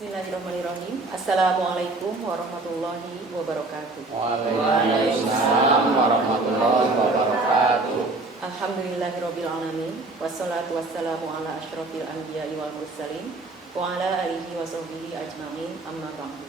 Bismillahirrahmanirrahim. Assalamualaikum warahmatullahi wabarakatuh. Waalaikumsalam warahmatullahi wabarakatuh. Alhamdulillahirabbil alamin. Wassalatu wassalamu ala asyrofil anbiya'i wal mursalin wa ala alihi wa sahbihi ajma'in. Amma ba'du.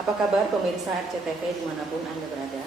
Apa kabar pemirsa RCTV dimanapun Anda berada?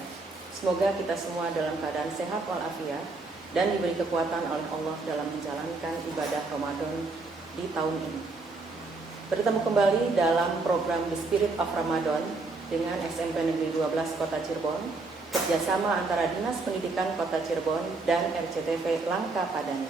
Semoga kita semua dalam keadaan sehat walafiat dan diberi kekuatan oleh Allah dalam menjalankan ibadah Ramadan di tahun ini. Bertemu kembali dalam program The Spirit of Ramadan dengan SMP Negeri 12 Kota Cirebon, kerjasama antara Dinas Pendidikan Kota Cirebon dan RCTV Langka Padang.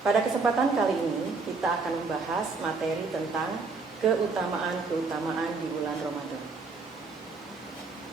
Pada kesempatan kali ini kita akan membahas materi tentang keutamaan-keutamaan di bulan Ramadan.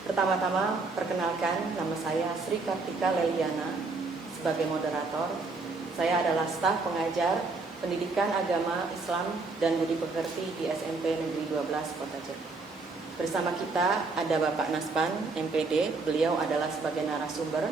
Pertama-tama perkenalkan, nama saya Sri Kartika Leliana sebagai moderator. Saya adalah staf pengajar Pendidikan Agama Islam dan Budi Pekerti di SMP Negeri 12 Kota Cirebon. Bersama kita ada Bapak Naspan, MPD. Beliau adalah sebagai narasumber.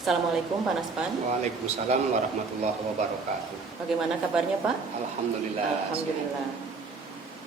Assalamualaikum Pak Naspan. Waalaikumsalam warahmatullahi wabarakatuh. Bagaimana kabarnya Pak? Alhamdulillah. Alhamdulillah.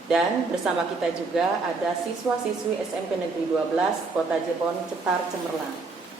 Dan bersama kita juga ada siswa-siswi SMP Negeri 12 Kota Cirebon Cetar Cemerlang.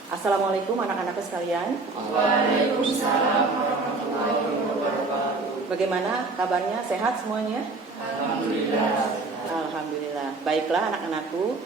Assalamualaikum anak-anakku sekalian. Waalaikumsalam warahmatullahi wabarakatuh. Bagaimana kabarnya? Sehat semuanya? Alhamdulillah. Alhamdulillah. Baiklah anak-anakku,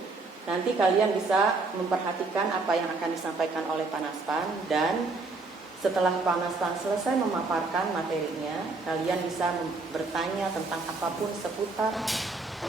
nanti kalian bisa memperhatikan apa yang akan disampaikan oleh Pak Naspan, dan setelah Pak Naspan selesai memaparkan materinya, kalian bisa bertanya tentang apapun seputar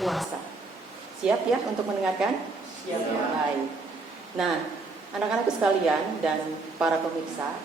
puasa. Siap ya untuk mendengarkan? Siap. Baik. Nah, anak-anakku sekalian dan para pemirsa,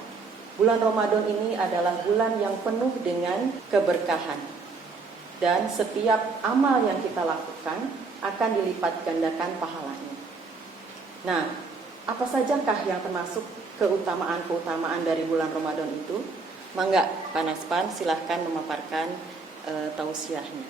bulan Ramadan ini adalah bulan yang penuh dengan keberkahan. Dan setiap amal yang kita lakukan akan dilipat gandakan pahalanya. Nah, apa sajakah yang termasuk keutamaan-keutamaan dari bulan Ramadan itu? Mangga, Pak Naspan, silahkan memaparkan tausiahnya.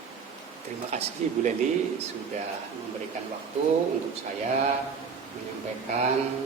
Terima kasih Ibu Leli sudah memberikan waktu untuk saya menyampaikan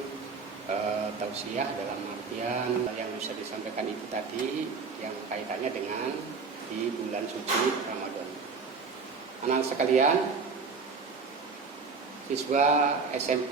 tausiah dalam artian yang bisa disampaikan Ibu tadi yang kaitannya dengan di bulan suci Ramadan. Anak sekalian, siswa SMP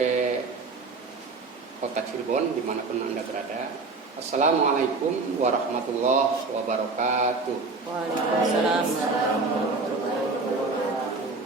Kota Cirebon dimanapun Anda berada, Assalamualaikum warahmatullahi wabarakatuh. Waalaikumsalam.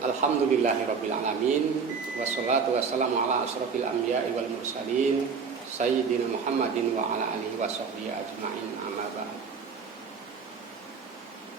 Alhamdulillahirabbil alamin, wassalatu wassalamu ala asyrofil anbiya'i wal mursalin Sayyidina Muhammadin wa ala alihi wa sahbihi ajma'in, amma ba'd.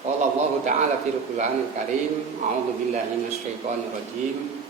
Qala Allah Ta'ala fi Qur'anil Karim, a'udzu billahi minasyaitonir rajim.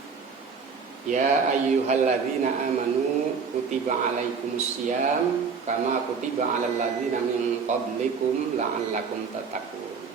Ya ayyuhalladzina amanu kutiba 'alaikumusiyam kama kutiba 'alal ladzina min qablikum la'allakum tattaqun.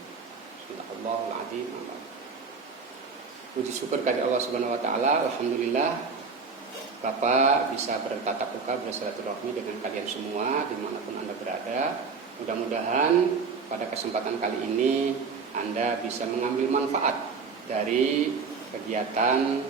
Subhanallahul azim. Puji syukur kepada Allah Subhanahu wa taala. Alhamdulillah Bapak bisa bertatap muka bersilaturahmi dengan kalian semua dimanapun Anda berada. Mudah-mudahan pada kesempatan kali ini Anda bisa mengambil manfaat dari kegiatan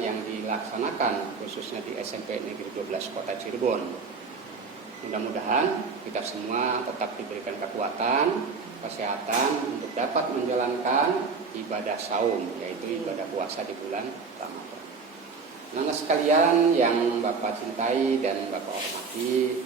yang dilaksanakan khususnya di SMP Negeri 12 Kota Cirebon. Mudah-mudahan kita semua tetap diberikan kekuatan, kesehatan untuk dapat menjalankan ibadah saum, yaitu ibadah puasa di bulan Ramadan. Anak sekalian yang Bapak cintai dan Bapak hormati,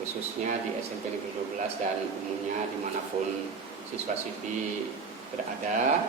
khususnya di SMP Negeri 12 dan umumnya dimanapun siswa-siswi berada,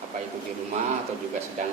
apa itu di rumah atau juga sedang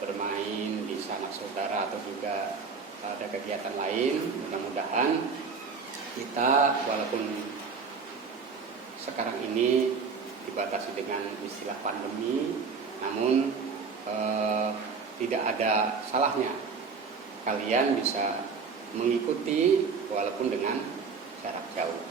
bermain di sanak saudara atau juga ada kegiatan lain. Mudah-mudahan kita walaupun sekarang ini dibatasi dengan istilah pandemi, namun tidak ada salahnya kalian bisa mengikuti walaupun dengan jarak jauh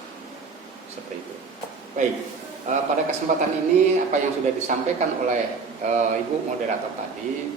seperti itu. Baik, pada kesempatan ini apa yang sudah disampaikan oleh Ibu moderator tadi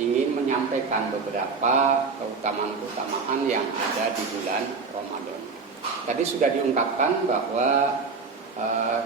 ingin menyampaikan beberapa keutamaan-keutamaan yang ada di bulan Ramadan. Tadi sudah diungkapkan bahwa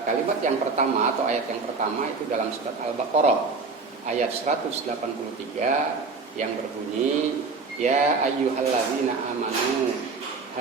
kalimat yang pertama atau ayat yang pertama itu dalam surat Al-Baqarah ayat 183 yang berbunyi, ya ayyuhalladzina amanu,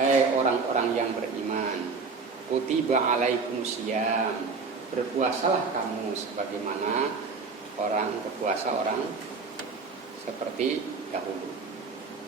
hai orang-orang yang beriman, kutiba alaikumusiyam, berpuasalah kamu sebagaimana orang berpuasa orang seperti dahulu.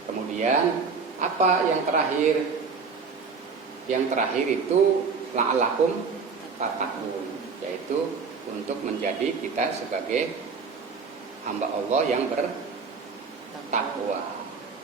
Kemudian apa yang terakhir? Yang terakhir itu la'allakum tattaqun, yaitu untuk menjadi kita sebagai hamba Allah yang bertakwa.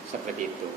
Seperti itu.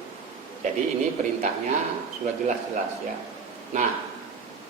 Jadi ini perintahnya sudah jelas-jelas ya. Nah,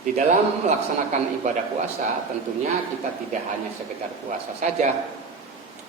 di dalam melaksanakan ibadah puasa tentunya kita tidak hanya sekedar puasa saja,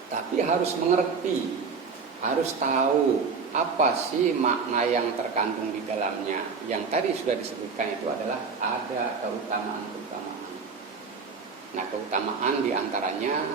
tapi harus mengerti, harus tahu apa sih makna yang terkandung di dalamnya. Yang tadi sudah disebutkan itu adalah ada keutamaan-keutamaan. Nah, keutamaan diantaranya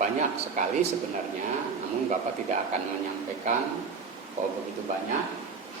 banyak sekali sebenarnya, namun Bapak tidak akan menyampaikan begitu banyak.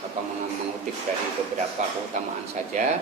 Bapak mengutip dari beberapa keutamaan saja.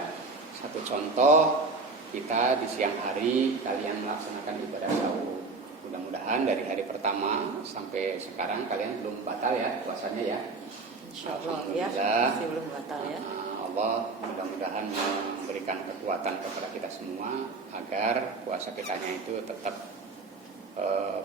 Satu contoh, kita di siang hari kalian melaksanakan ibadah sahur. Mudah-mudahan dari hari pertama sampai sekarang kalian belum batal ya puasanya ya. Insyaallah ya, masih belum batal ya. Allah mudah-mudahan memberikan kekuatan kepada kita semua agar puasa kitanya itu tetap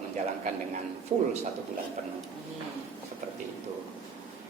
menjalankan dengan full 1 bulan penuh. Seperti itu.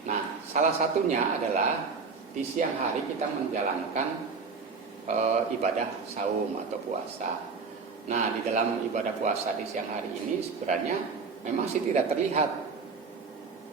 Nah, salah satunya adalah di siang hari kita menjalankan ibadah saum atau puasa. Nah, di dalam ibadah puasa di siang hari ini sebenarnya memang sih tidak terlihat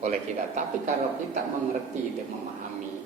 oleh kita, tapi kalau kita mengerti dan memahami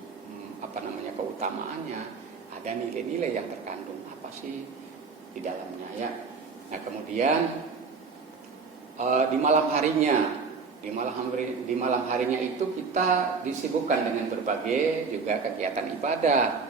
keutamaannya, ada nilai-nilai yang terkandung apa sih di dalamnya ya. Nah, kemudian di malam harinya itu kita disibukkan dengan berbagai juga kegiatan ibadah.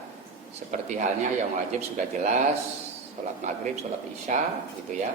Seperti halnya yang wajib sudah jelas, sholat maghrib, sholat isya gitu ya.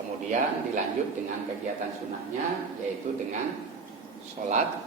Kemudian dilanjut dengan kegiatan sunnahnya, yaitu dengan sholat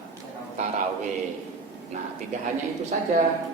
tarawih. Nah, tidak hanya itu saja.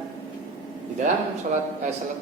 Di dalam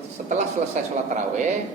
setelah selesai sholat tarawih,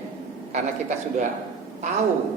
karena kita sudah tahu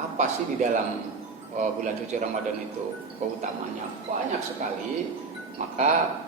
apa sih di dalam bulan suci Ramadan itu keutamanya banyak sekali, maka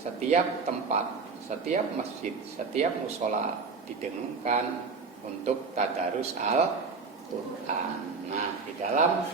setiap tempat, setiap masjid, setiap mushola didengungkan untuk tadarus Al-Quran. Nah, di dalam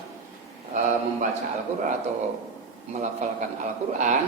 membaca Al-Quran atau melafalkan Al-Quran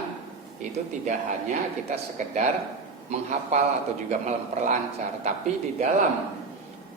itu tidak hanya kita sekedar menghafal atau juga memperlancar, tapi di dalam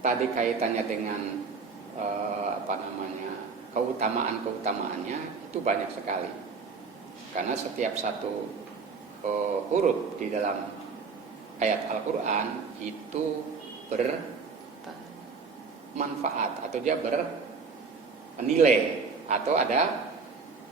tadi kaitannya dengan keutamaan-keutamaannya itu banyak sekali. Karena setiap satu huruf di dalam ayat Al-Quran itu bermanfaat atau dia bernilai atau ada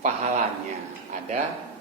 pahalanya, ada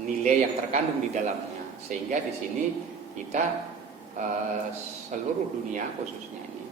nilai yang terkandung di dalamnya. Sehingga di sini kita seluruh dunia khususnya ini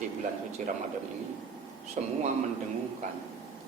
di bulan suci Ramadan ini semua mendengungkan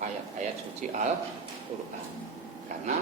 ayat-ayat suci Al-Quran karena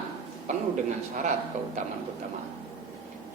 penuh dengan syarat keutamaan-keutamaan.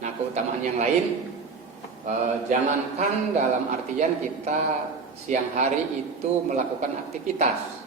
Nah, keutamaan yang lain jangankan dalam artian kita siang hari itu melakukan aktivitas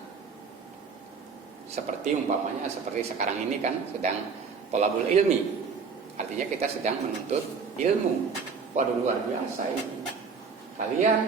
seperti umpamanya seperti sekarang ini kan sedang thalabul ilmi, artinya kita sedang menuntut ilmu. Waduh, luar biasa ini. Kalian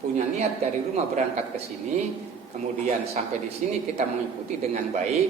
punya niat dari rumah berangkat ke sini, kemudian sampai di sini kita mengikuti dengan baik,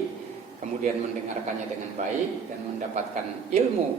kemudian mendengarkannya dengan baik dan mendapatkan ilmu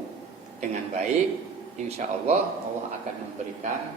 dengan baik, insya Allah Allah akan memberikan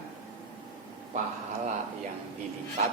pahala yang dilipat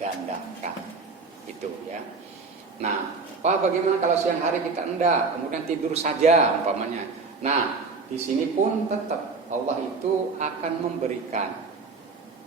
gandakan. Itu ya. Nah, bagaimana kalau siang hari kita enggak, kemudian tidur saja umpamanya. Nah, di sini pun tetap Allah itu akan memberikan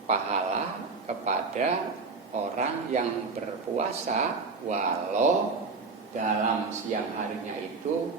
pahala kepada orang yang berpuasa walau dalam siang harinya itu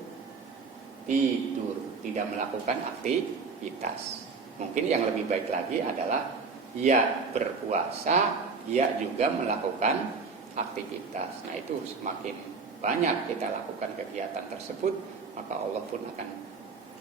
tidur, tidak melakukan aktivitas. Mungkin yang lebih baik lagi adalah ia berpuasa, ia juga melakukan aktivitas. Nah, itu semakin banyak kita lakukan kegiatan tersebut, maka Allah pun akan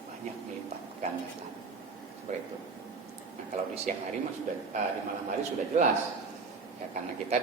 banyak melipat gandakan. Seperti itu. Nah, kalau di siang hari sudah di malam hari sudah jelas. Ya, karena kita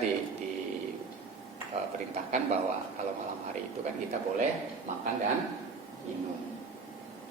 perintahkan bahwa kalau malam hari itu kan kita boleh makan dan minum.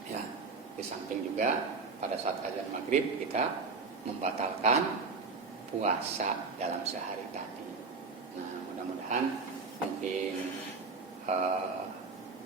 Ya, di samping juga pada saat azan maghrib kita membatalkan puasa dalam sehari tadi. Nah, mudah-mudahan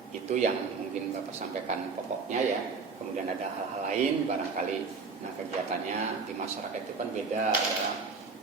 Itu yang mungkin Bapak sampaikan pokoknya ya. Kemudian ada hal-hal lain barangkali. Nah, kegiatannya di masyarakat itu kan beda ya.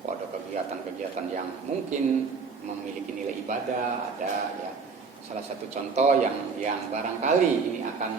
Ada kegiatan-kegiatan yang mungkin memiliki nilai ibadah, ada ya. Salah satu contoh yang barangkali ini akan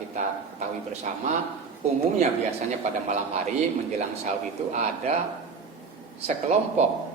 kita ketahui bersama, umumnya biasanya pada malam hari menjelang sahur itu ada sekelompok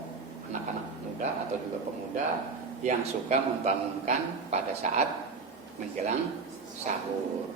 anak-anak muda atau juga pemuda yang suka membangunkan pada saat menjelang sahur.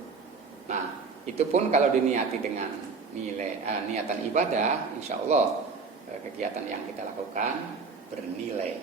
Nah, itu pun kalau diniati dengan niatan ibadah, insya Allah kegiatan yang kita lakukan bernilai,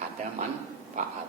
ada manfaat.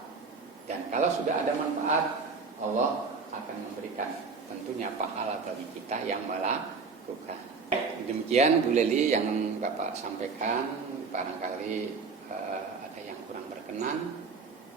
Dan kalau sudah ada manfaat, Allah akan memberikan tentunya pahala bagi kita yang melakukan. Demikian Bu Leli yang Bapak sampaikan, barangkali ada yang kurang berkenan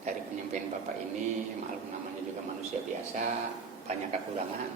dari penyampaian Bapak ini. Maklum namanya juga manusia biasa, banyak kekurangan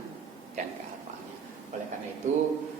dan kealpaannya. Oleh karena itu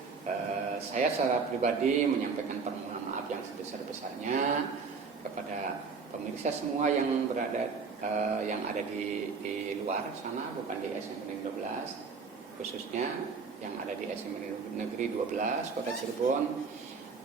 saya secara pribadi menyampaikan permohonan maaf yang sebesar-besarnya kepada pemirsa semua yang berada yang ada di luar sana, bukan di SMP 12, khususnya yang ada di SMP Negeri 12 Kota Cirebon.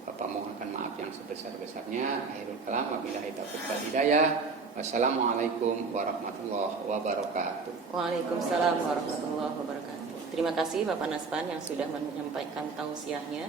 Bapak mohonkan maaf yang sebesar-besarnya. Akhirul kalam, wabillahi taufiq wal hidayah. Wassalamualaikum warahmatullahi wabarakatuh. Waalaikumsalam warahmatullahi wabarakatuh. Terima kasih Bapak Nasban yang sudah menyampaikan tausiahnya.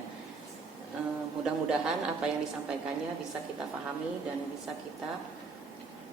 Mudah-mudahan apa yang disampaikannya bisa kita pahami dan bisa kita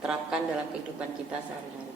terapkan dalam kehidupan kita sehari-hari.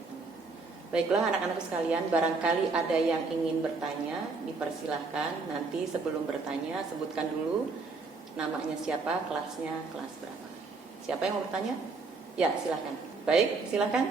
Baiklah anak-anak sekalian, barangkali ada yang ingin bertanya, dipersilahkan. Nanti sebelum bertanya, sebutkan dulu namanya siapa, kelasnya kelas berapa. Siapa yang mau bertanya? Ya, silahkan. Baik, silahkan.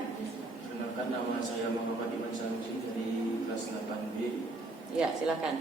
Perkenalkan, nama saya Muhammad Iman Sanusi dari kelas 8B. Ya, silahkan.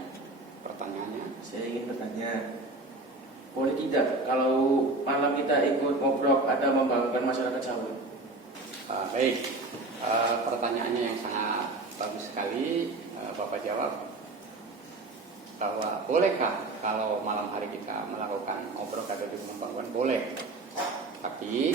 Pertanyaannya? Saya ingin bertanya, boleh tidak kalau malam kita ikut ngobrol ada membangunkan masyarakat sahur? Baik, pertanyaannya yang sangat bagus sekali. Bapak jawab bahwa bolehkah kalau malam hari kita melakukan ngobrol atau membangun? Boleh. Tapi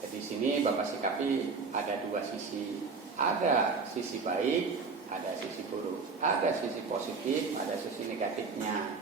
di sini Bapak sikapi ada dua sisi. Ada sisi baik, ada sisi buruk. Ada sisi positif, ada sisi negatifnya.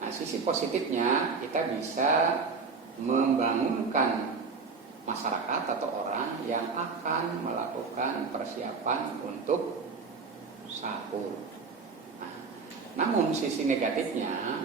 Nah, sisi positifnya kita bisa membangunkan masyarakat atau orang yang akan melakukan persiapan untuk sahur. Nah, namun sisi negatifnya,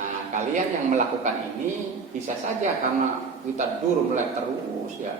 nah kalian yang melakukan ini bisa saja karena kita mulai terus ya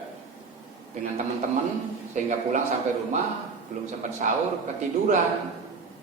dengan teman-teman sehingga pulang sampai rumah belum sempat sahur, ketiduran,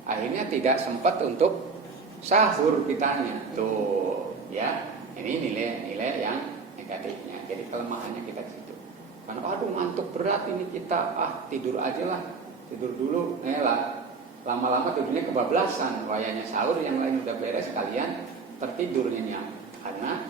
akhirnya tidak sempat untuk sahur kitanya. Tuh ya, ini nilai-nilai yang negatifnya. Jadi kelemahannya kita di situ. Karena aduh ngantuk berat ini kita, tidur aja lah, tidur dulu, lah. Lama-lama tidurnya kebablasan, wayanya sahur yang lain udah beres, kalian tertidur nyenyak karena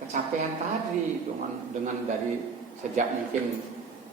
kecapean tadi dengan dari sejak mungkin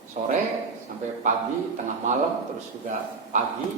sore sampai pagi, tengah malam, terus juga pagi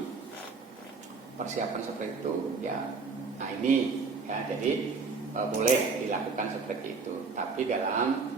persiapan seperti itu ya. Nah ini ya, jadi boleh dilakukan seperti itu, tapi dalam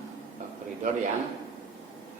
koridor yang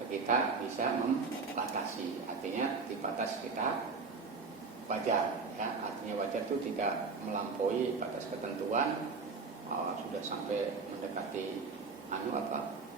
kita bisa membatasi. Artinya di batas kita wajar ya, artinya wajar itu tidak melampaui batas ketentuan. Sudah sampai mendekati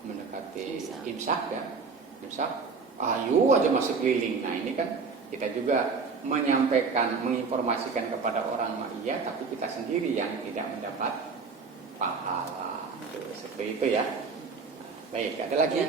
mendekati imsak ya, imsak ayo aja masih keliling. Nah ini kan kita juga menyampaikan, menginformasikan kepada orang iya, tapi kita sendiri yang tidak mendapat pahala. Seperti itu ya. Baik, ada lagi ya.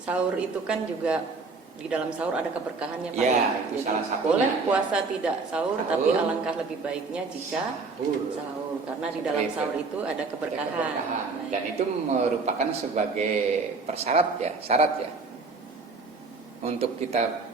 Sahur itu kan juga di dalam sahur ada keberkahannya Pak. Ya, itu jadi salah satunya. boleh puasa tidak sahur, tapi alangkah lebih baiknya jika sahur karena di dalam sahur itu ada keberkahan. Dan itu merupakan sebagai syarat ya. Untuk kita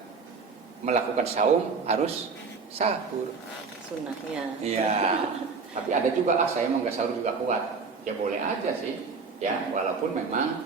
melakukan saum harus sahur. Sunnahnya. Iya. Tapi ada juga saya mau nggak sahur juga kuat. Ya boleh aja sih. Ya, walaupun memang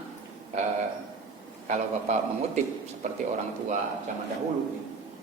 kalau Bapak mengutip seperti orang tua zaman dahulu,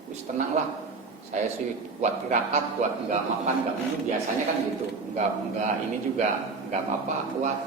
wis tenanglah, saya sih buat tirakat, buat nggak makan, nggak minum, biasanya kan gitu, nggak ini juga nggak apa-apa kuat.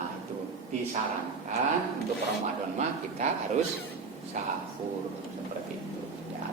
Nah itu disarankan untuk Ramadan mah kita harus sahur seperti itu. Ya.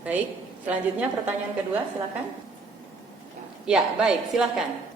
Baik, selanjutnya pertanyaan kedua, silakan. Ya, baik, silakan.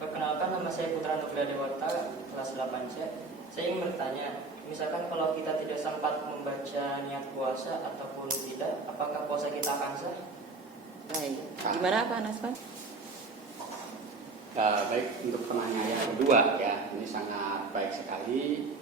Perkenalkan, nama saya Putra Nugra Dewata, kelas 8C. Saya ingin bertanya, misalkan kalau kita tidak sempat membaca niat puasa ataupun tidak, apakah puasa kita akan sah? Baik, gimana Pak Nasman? Baik, untuk penanya yang kedua ya, ini sangat baik sekali.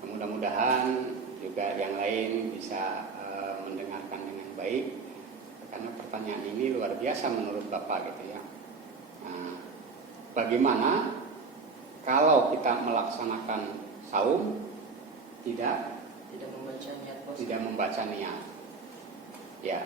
Mudah-mudahan juga yang lain bisa mendengarkan dengan baik, karena pertanyaan ini luar biasa menurut Bapak gitu ya. Nah, bagaimana kalau kita melaksanakan saum tidak membaca niat puasa? Tidak membaca niat. Ya,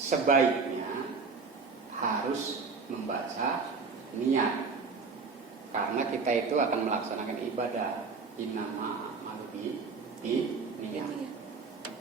sebaiknya harus membaca niat, karena kita itu akan melaksanakan ibadah. Innama a'malu niat.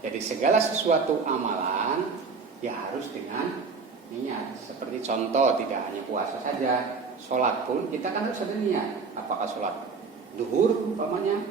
Jadi segala sesuatu amalan ya harus dengan niat. Seperti contoh, tidak hanya puasa saja, sholat pun kita kan harus ada niat. Apakah sholat duhur umpamanya,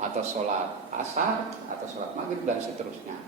atau sholat asar, atau sholat maghrib dan seterusnya.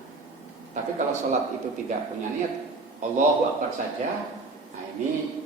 Tapi kalau sholat itu tidak punya niat, Allahu Akbar saja, nah ini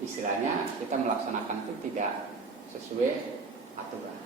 istilahnya kita melaksanakan itu tidak sesuai aturan.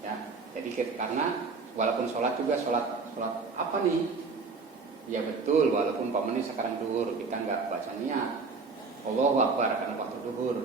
Ya, jadi karena walaupun sholat juga sholat apa nih? Ya betul, walaupun umpamanya sekarang duhur kita nggak baca niat, Allahu Akbar karena waktu duhur.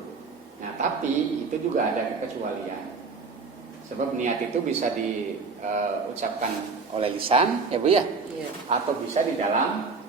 Nah, tapi itu juga ada kekecualian. Sebab niat itu bisa diucapkan oleh lisan, ya Bu ya, Iya. atau bisa di dalam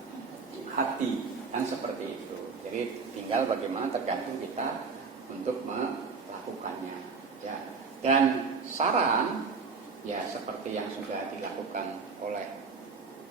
hati, kan seperti itu. Jadi tinggal bagaimana tergantung kita untuk melakukannya, ya. Dan saran, ya seperti yang sudah dilakukan oleh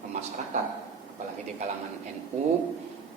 masyarakat, apalagi di kalangan NU,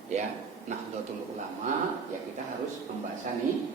ya Nahdlatul Ulama, ya kita harus membaca nih.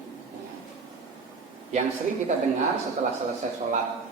Yang sering kita dengar setelah selesai sholat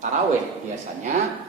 tarawih biasanya,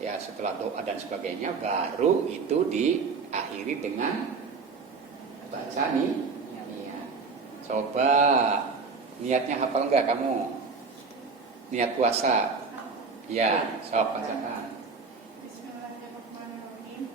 ya setelah doa dan sebagainya, baru itu diakhiri dengan baca nih niat. Coba niatnya hafal enggak kamu? Niat puasa. Ya, sok bacakan. Bismillahirrahmanirrahim.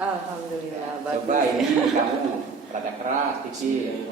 Alhamdulillah, bagus. Coba ini kamu rada keras, kecil.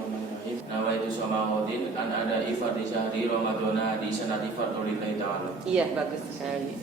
Nawaitu Soma'udin an ada ifar di syahri Ramadana di sanati fardhulillahi ta'ala. Iya, bagus sekali.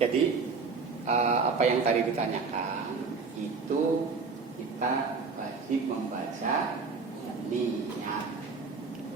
Jadi apa yang tadi ditanyakan itu kita wajib membaca niat,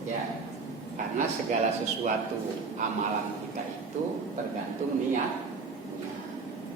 ya, karena segala sesuatu amalan kita itu tergantung niat,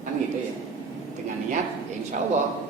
kan gitu ya. Dengan niat, ya insya Allah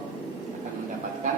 akan mendapatkan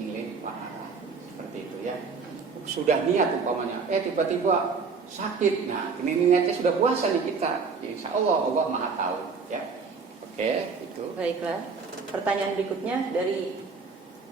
nilai pahala seperti itu ya. Sudah niat umpamanya, tiba-tiba sakit, nah ini niatnya sudah puasa nih kita, ya insya Allah Allah Maha tahu ya. Oke, itu. Baiklah. Pertanyaan berikutnya dari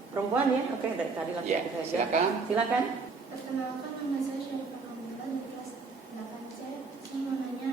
perempuan ya. Oke, dari tadi langsung Ya, kita aja. silakan. Silakan. Perkenalkan, nama saya Syarifah Kamila dari kelas 8C. Saya mau nanya,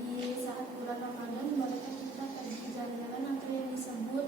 di saat bulan Ramadan bolehkah kita pergi jalan-jalan atau yang disebut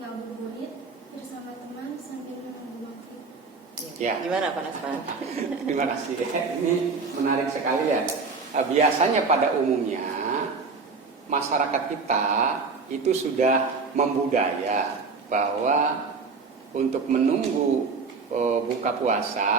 ngabuburit bersama teman sambil menunggu maghrib? Ya. Gimana Pak Nasman? Terima kasih. Ini menarik sekali ya. Biasanya pada umumnya masyarakat kita itu sudah membudaya bahwa untuk menunggu buka puasa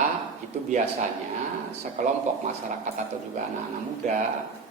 itu biasanya sekelompok masyarakat atau juga anak-anak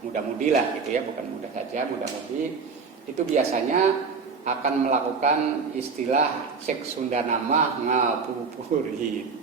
muda-mudi lah gitu ya, bukan muda saja, muda-mudi itu biasanya akan melakukan istilah cek Sunda nama ngabuburit.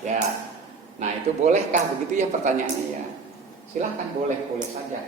Ya. Nah, itu bolehkah begitu ya pertanyaannya ya? Silahkan, boleh saja.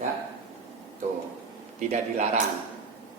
Ya. Tuh, tidak dilarang.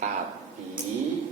Tapi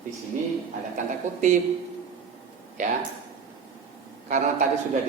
di sini ada tanda kutip. Ya. Karena tadi sudah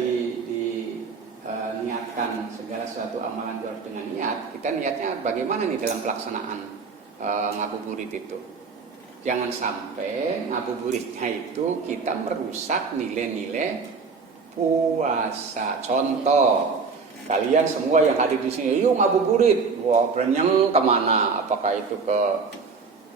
niatkan segala sesuatu amalan harus dengan niat, kita niatnya bagaimana nih dalam pelaksanaan ngabuburit itu? Jangan sampai ngabuburitnya itu kita merusak nilai-nilai puasa. Contoh, kalian semua yang hadir di sini, yuk ngabuburit. Wah, berenyeng kemana? Apakah itu ke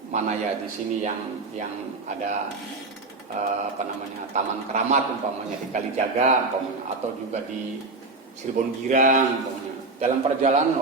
mana ya di sini yang ada Taman Keramat umpamanya di Kalijaga umpamanya, atau juga di Cirebon Girang umpamanya. Dalam perjalanan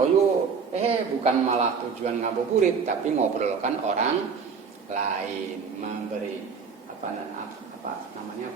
bukan malah tujuan ngabuburit tapi ngobrolkan orang lain, memberi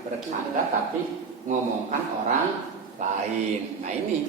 bercanda tapi ngomongkan orang lain. Nah ini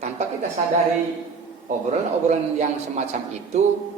tanpa kita sadari obrolan-obrolan yang semacam itu,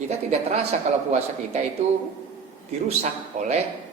kita tidak terasa kalau puasa kita itu dirusak oleh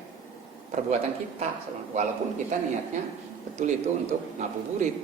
perbuatan kita, walaupun kita niatnya betul itu untuk ngabuburit,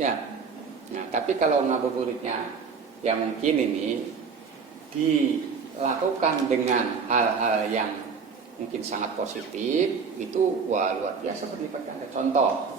ya. Nah, tapi kalau ngabuburitnya yang mungkin ini dilakukan dengan hal-hal yang mungkin sangat positif, itu luar biasa seperti bercanda. Contoh,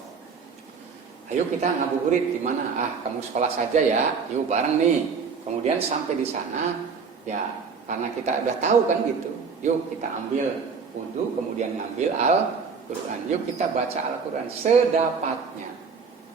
ayo kita ngabuburit di mana? Kamu sekolah saja ya, yuk bareng nih. Kemudian sampai di sana, ya karena kita udah tahu kan gitu, yuk kita ambil wudhu, kemudian ngambil Al-Quran. Yuk kita baca Al-Quran sedapatnya.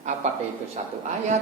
Apakah itu satu ayat,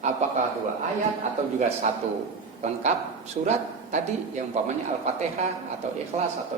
apakah 2 ayat, atau juga satu lengkap surat tadi yang umpamanya Al-Fatihah atau Ikhlas atau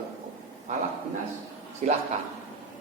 Falaq, Nas, silahkan.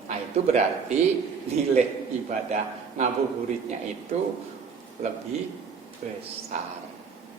Nah itu berarti nilai ibadah ngabuburitnya itu lebih besar.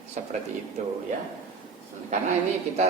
Seperti itu ya. Karena ini kita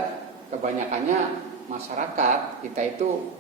kebanyakannya masyarakat kita itu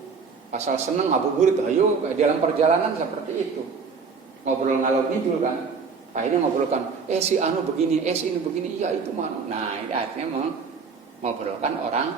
asal seneng ngabuburit, ayo dalam perjalanan seperti itu, ngobrol ngalor ngidul kan, akhirnya ngobrolkan si anu begini, si ini begini, iya itu mana. Nah ini akhirnya mengobrolkan orang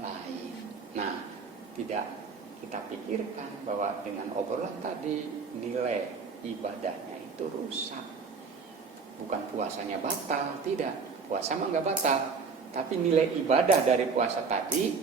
lain. Nah tidak kita pikirkan bahwa dengan obrolan tadi nilai ibadahnya itu rusak. Bukan puasanya batal, tidak, puasa mah nggak batal, tapi nilai ibadah dari puasa tadi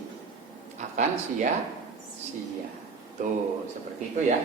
akan sia-sia. Tuh, seperti itu ya.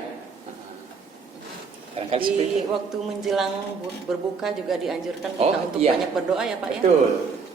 Di waktu menjelang berbuka juga dianjurkan kita untuk banyak berdoa ya Pak ya. Betul.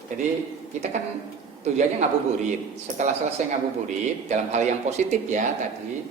Jadi kita kan tujuannya ngabuburit. Setelah selesai ngabuburit dalam hal yang positif ya tadi,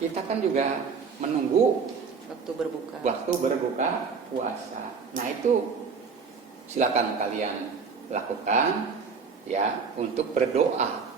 kita kan juga menunggu waktu berbuka puasa. Nah itu silakan kalian lakukan ya untuk berdoa.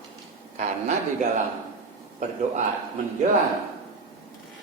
Karena di dalam berdoa menjelang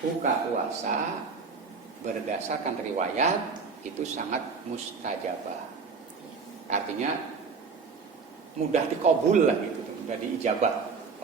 buka puasa berdasarkan riwayat itu sangat mustajabah. Artinya mudah dikabul lah gitu, mudah diijabah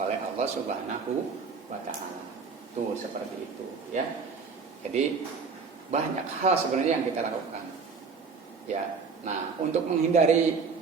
oleh Allah Subhanahu wa taala. Tuh seperti itu ya. Jadi banyak hal sebenarnya yang kita lakukan. Ya. Nah, untuk menghindari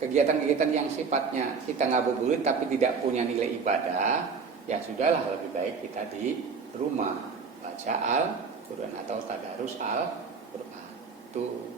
kegiatan-kegiatan yang sifatnya kita ngabuburit tapi tidak punya nilai ibadah, ya sudahlah lebih baik kita di rumah baca Al-Quran atau tadarus Al-Quran. Itu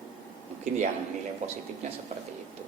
mungkin yang nilai positifnya seperti itu.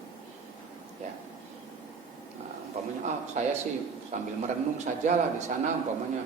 Ya. Nah, umpamanya saya sih sambil merenung sajalah di sana umpamanya.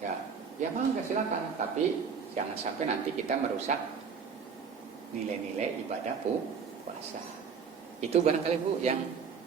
Ya mangga silakan, tapi jangan sampai nanti kita merusak nilai-nilai ibadah puasa. Itu barangkali Bu yang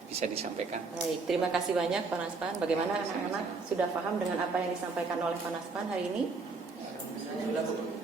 bisa disampaikan. Baik, terima kasih banyak Pak Naspan. Bagaimana anak-anak sudah paham dengan apa yang disampaikan oleh Pak Naspan hari ini?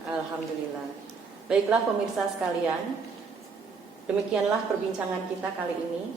Alhamdulillah. Baiklah pemirsa sekalian, demikianlah perbincangan kita kali ini.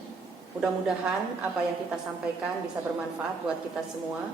Mudah-mudahan apa yang kita sampaikan bisa bermanfaat buat kita semua.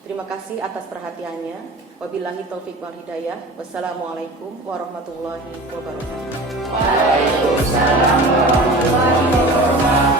Terima kasih atas perhatiannya. Wabillahi taufik wal hidayah. Wassalamualaikum warahmatullahi wabarakatuh. Waalaikumsalam warahmatullahi wabarakatuh.